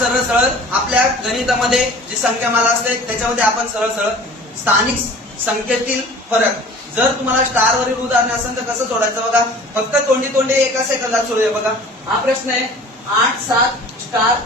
सरळ सरळ आपल्या गणितामध्ये जी संख्यामाला असते त्याच्यामध्ये आपण सरळ सरळ स्थानिक संख्येतील फरक, जर तुम्हाला स्टार वरील उदाहरण असेल तर कसं सोडायचं बघा, फक्त तोंडी तोंडी एका सेकंदात सोडूया बघा. हा प्रश्न आहे 8 7 स्टार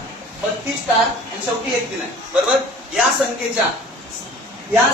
32 स्टार आणि शेवटी 1 दिलाय बरोबर. या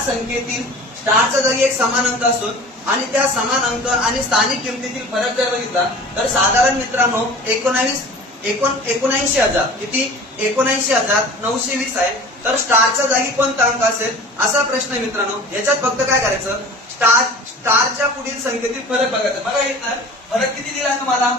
संख्येतील स्टारच्या जागी एक समान अंक असून आणि त्या समान अंक आणि स्थानिक किमतीतील फरक जर बघितला तर साधारण मित्रांनो 79,000 किती 79,920 आहे. तर स्टारच्या जागी कोणता अंक असेल असा प्रश्न आहे मित्रांनो. याच्यात फक्त काय करायचं, स्टारच्या पुढील संख्येतील फरक बघायचा. बघा इथं फरक किती दिला तुम्हाला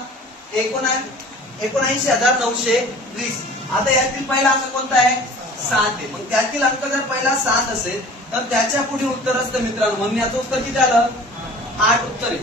79,920. आता यातील पहिला अंक कोणता आहे 7 आहे. मग त्यातील अंक जर पहिला 7 असेल तर त्याच्या पुढील उत्तर असतं मित्रांनो. मग याचं उत्तर किती आलं 8 उत्तर आहे.